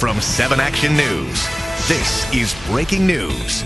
From 7 Action News, this is Breaking News.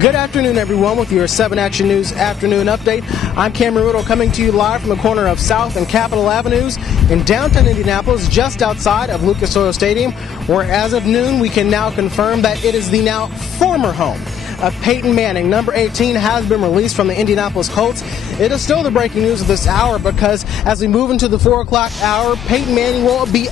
Good afternoon, everyone, with your 7 Action News afternoon update. I'm Cameron Ridle coming to you live from the corner of South and Capitol Avenues in downtown Indianapolis, just outside of Lucas Oil Stadium, where as of noon we can now confirm that it is the now former home of Peyton Manning. Number 18 has been released from the Indianapolis Colts. It is still the breaking news of this hour because as we move into the 4 o'clock hour, Peyton Manning will be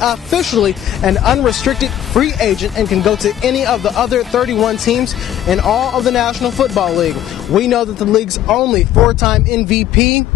officially an unrestricted free agent and can go to any of the other 31 teams in all of the National Football League. We know that the league's only 4-time MVP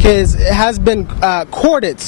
has been courted,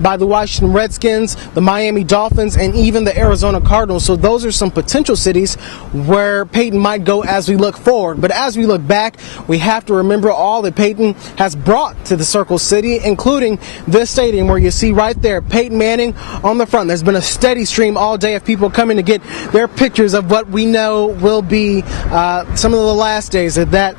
by the Washington Redskins, the Miami Dolphins, and even the Arizona Cardinals. So those are some potential cities where Peyton might go as we look forward. But as we look back, we have to remember all that Peyton has brought to the Circle City, including this stadium where you see right there Peyton Manning on the front. There's been a steady stream all day of people coming to get their pictures of what we know will be some of the last days of that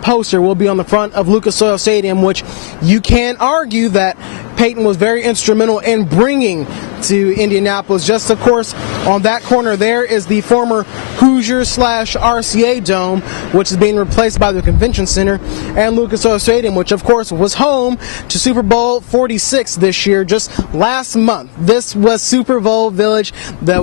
poster will be on the front of Lucas Oil Stadium, which you can't argue that Peyton was very instrumental in bringing to Indianapolis. Just, of course, on that corner there is the former Hoosiers/RCA Dome, which is being replaced by the Convention Center, and Lucas Oil Stadium, which, of course, was home to Super Bowl 46 this year, just last month. This was Super Bowl Village. The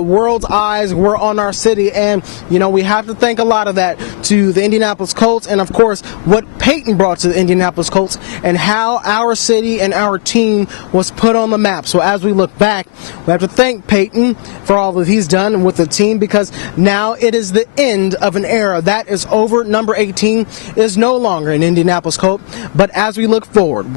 world's eyes were on our city, and, we have to thank a lot of that to the Indianapolis Colts and, of course, what Peyton brought to the Indianapolis Colts and how our city and our team was put on the map. So as we look back, we have to thank Peyton for all that he's done with the team, because now it is the end of an era. That is over. Number 18 is no longer an Indianapolis Colt. But as we look forward,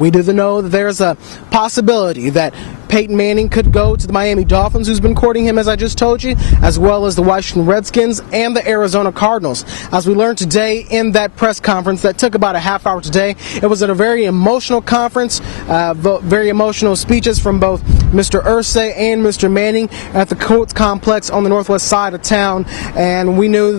we do know that there's a possibility that Peyton Manning could go to the Miami Dolphins, who's been courting him, as I just told you, as well as the Washington Redskins and the Arizona Cardinals. As we learned today in that press conference that took about a half hour today, it was a very emotional conference, very emotional speeches from both Mr. Irsay and Mr. Manning at the Colts complex on the northwest side of town, and we knew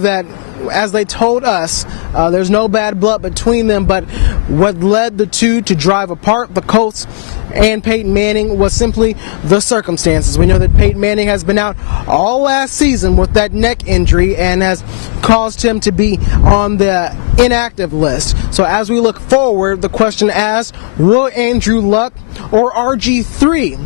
that, as they told us, there's no bad blood between them, but what led the two to drive apart, the Colts and Peyton Manning, was simply the circumstances. We know that Peyton Manning has been out all last season with that neck injury and has caused him to be on the inactive list. So as we look forward, the question asked, will Andrew Luck or RG3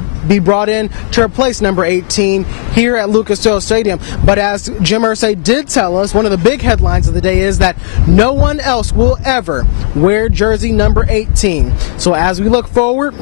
be brought in to replace number 18 here at Lucas Oil Stadium? But as Jim Irsay did tell us, one of the big headlines of the day is that no one else will ever wear jersey number 18. So as we look forward,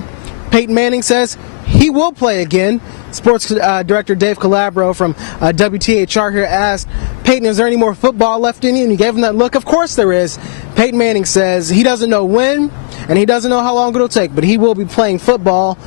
Peyton Manning says he will play again. Sports Director Dave Calabro from WTHR here asked Peyton, is there any more football left in you? And he gave him that look. Of course there is. Peyton Manning says he doesn't know when and he doesn't know how long it'll take, but he will be playing football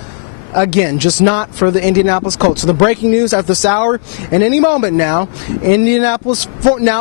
again, just not for the Indianapolis Colts. So the breaking news at this hour, and any moment now,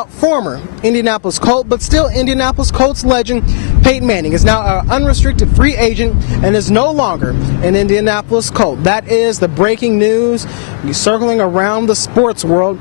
former Indianapolis Colt, but still Indianapolis Colts legend, Peyton Manning is now an unrestricted free agent and is no longer an Indianapolis Colt. That is the breaking news circling around the sports world,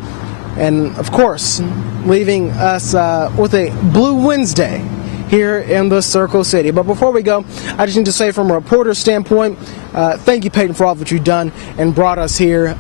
and of course, leaving us with a Blue Wednesday here in the Circle City. But before we go, I just need to say from a reporter's standpoint, thank you, Peyton, for all that you've done and brought us here,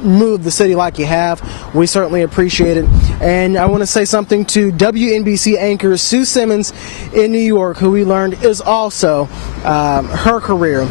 moved the city like you have. We certainly appreciate it. And I want to say something to WNBC anchor Sue Simmons in New York, who we learned is also her career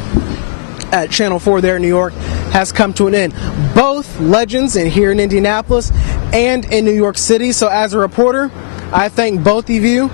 at Channel 4 there in New York has come to an end. Both legends here in Indianapolis and in New York City. So as a reporter, I thank both of you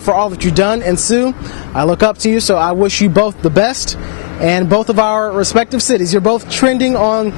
for all that you've done. And Sue, I look up to you, so I wish you both the best. And both of our respective cities, you're both trending on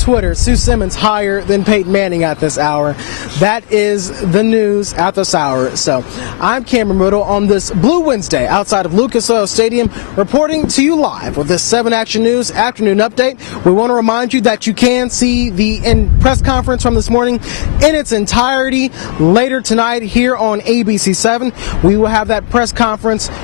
Twitter. Sue Simmons higher than Peyton Manning at this hour. That is the news at this hour. So I'm Cameron Ridle on this Blue Wednesday outside of Lucas Oil Stadium, reporting to you live with this 7 Action News afternoon update. We want to remind you that you can see the press conference from this morning in its entirety later tonight here on ABC7. We will have that press conference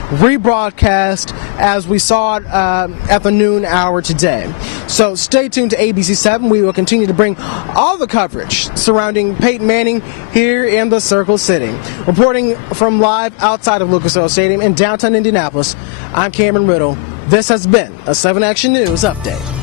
rebroadcast as we saw it at the noon hour today. So stay tuned to ABC7. We will continue to bring all the coverage surrounding Peyton Manning here in the Circle City. Reporting from live outside of Lucas Oil Stadium in downtown Indianapolis, I'm Cameron Ridle. This has been a 7 Action News Update.